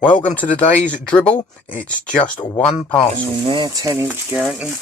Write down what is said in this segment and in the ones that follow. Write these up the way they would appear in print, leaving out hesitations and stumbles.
Welcome to today's dribble. It's just one parcel. In there, 10-inch guarantee.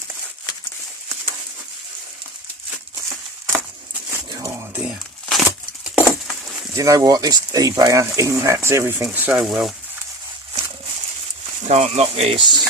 Oh dear. Do you know what? This eBayer, he wraps everything so well. Can't knock this.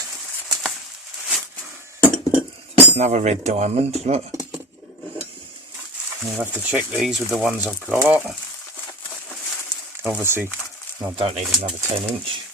Another red diamond, look. I'll have to check these with the ones I've got. Obviously, I don't need another 10-inch.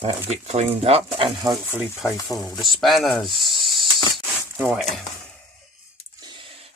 That'll get cleaned up and hopefully pay for all the spanners. Right.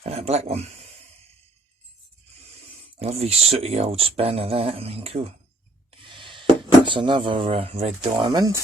And a black one. Lovely sooty old spanner that, I mean, cool. That's another red diamond.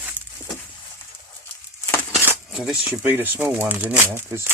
So this should be the small ones in here, because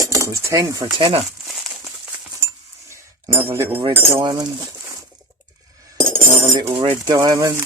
it was 10 for a tenner. Another little red diamond. Another little red diamond.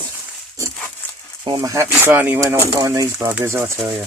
Oh, I'm a happy bunny when I find these buggers, I tell you.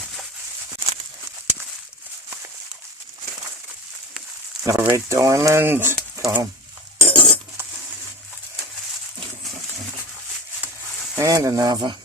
Another red diamond. Come on. And another.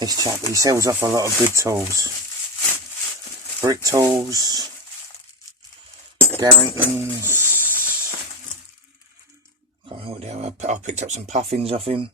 This chap, he sells off a lot of good tools. Brick tools. Garantons. I picked up some puffins off him.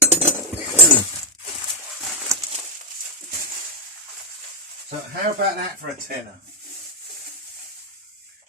So how about that for a tenner?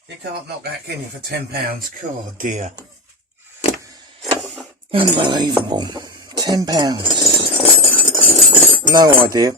You can't knock that, can you, for £10? God dear. Unbelievable. £10. No idea.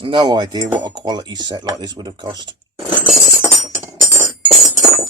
No idea what a quality set like this would have cost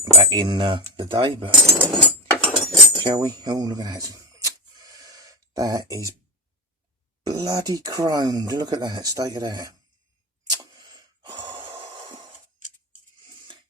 back in the day, but shall we? Oh, look at that. That is bloody chromed. Look at that, state of that.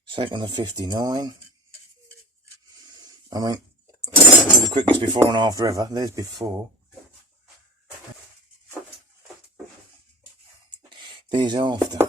Second of 59. I mean, this is the quickest before and after ever. There's before. There's after.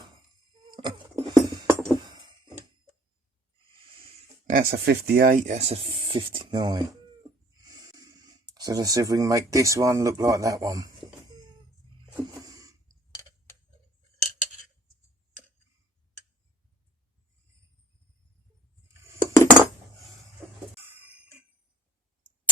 That's a 58, that's a 59. So let's see if we can make this one look like that one.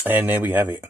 And there we have it.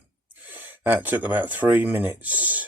That took about 3 minutes.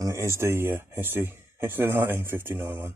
And it is the 1959 one.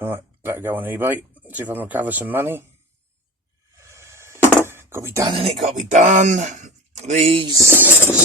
Alright, that'll go on eBay. See if I can recover some money. Gotta be done, innit? Gotta be done. These,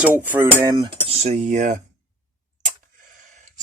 sort through them, see if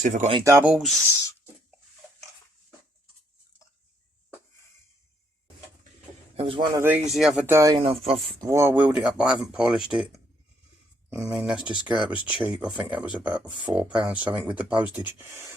I've got any doubles. There was one of these the other day, and I've wheeled it up, but I haven't polished it. I mean, that's just, it was cheap. I think that was about £4 something with the postage.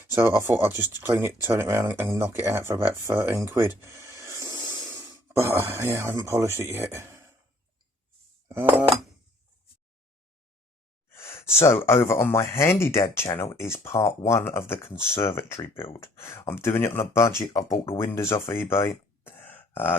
So I thought I'd just clean it, turn it around and knock it out for about 13 quid. But, yeah, I haven't polished it yet. So, over on my Handy Dad channel is part 1 of the conservatory build. I'm doing it on a budget. I bought the windows off eBay.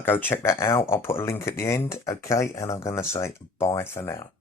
Go check that out. I'll put a link at the end, okay? And I'm going to say bye for now.